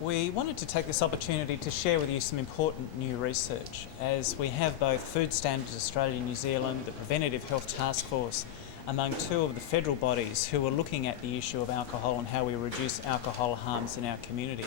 We wanted to take this opportunity to share with you some important new research, as we have both Food Standards Australia and New Zealand, the Preventative Health Task Force, among two of the federal bodies who are looking at the issue of alcohol and how we reduce alcohol harms in our community.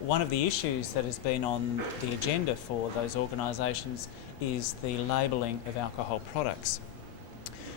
One of the issues that has been on the agenda for those organisations is the labelling of alcohol products.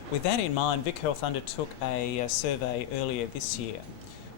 With that in mind, VicHealth undertook a survey earlier this year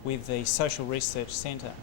with the Social Research Centre.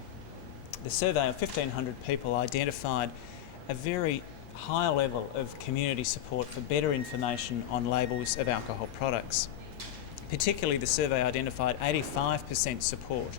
The survey of 1,500 people identified a very high level of community support for better information on labels of alcohol products. Particularly, the survey identified 85% support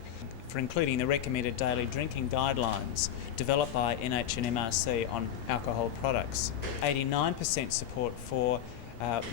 for including the recommended daily drinking guidelines developed by NH and MRC on alcohol products. 89% support for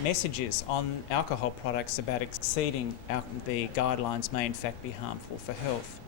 messages on alcohol products about exceeding the guidelines may in fact be harmful for health.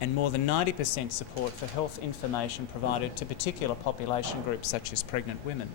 And more than 90% support for health information provided to particular population groups such as pregnant women.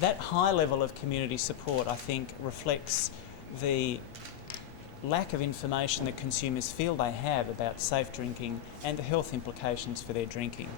That high level of community support, I think, reflects the lack of information that consumers feel they have about safe drinking and the health implications for their drinking.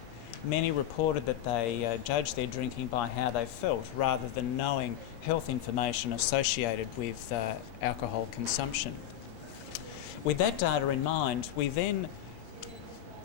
Many reported that they judged their drinking by how they felt rather than knowing health information associated with alcohol consumption. With that data in mind, we then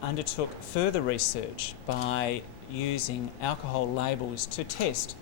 undertook further research by using alcohol labels to test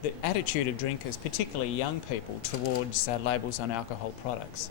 the attitude of drinkers, particularly young people, towards labels on alcohol products.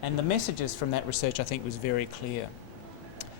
And the messages from that research, I think, was very clear.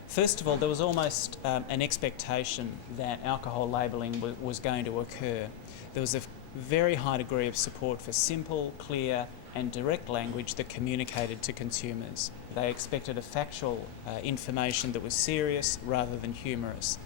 First of all, there was almost an expectation that alcohol labelling was going to occur. There was a very high degree of support for simple, clear and direct language that communicated to consumers. They expected a factual information that was serious rather than humorous.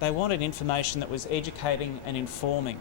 They wanted information that was educating and informing,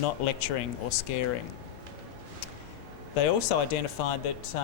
not lecturing or scaring. They also identified that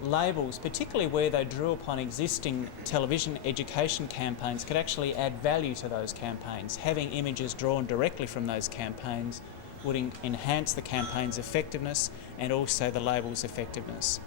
labels, particularly where they drew upon existing television education campaigns, could actually add value to those campaigns. Having images drawn directly from those campaigns would enhance the campaign's effectiveness and also the label's effectiveness.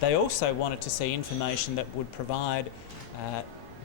They also wanted to see information that would provide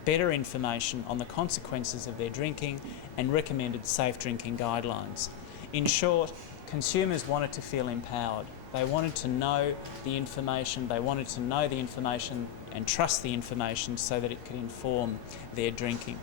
better information on the consequences of their drinking and recommended safe drinking guidelines. In short, consumers wanted to feel empowered. They wanted to know the information, and trust the information so that it could inform their drinking.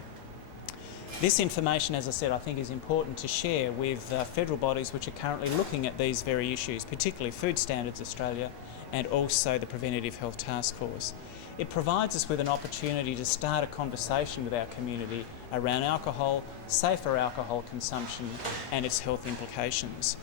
This information, as I said, I think is important to share with federal bodies which are currently looking at these very issues, particularly Food Standards Australia and also the Preventative Health Task Force. It provides us with an opportunity to start a conversation with our community around alcohol, safer alcohol consumption and its health implications.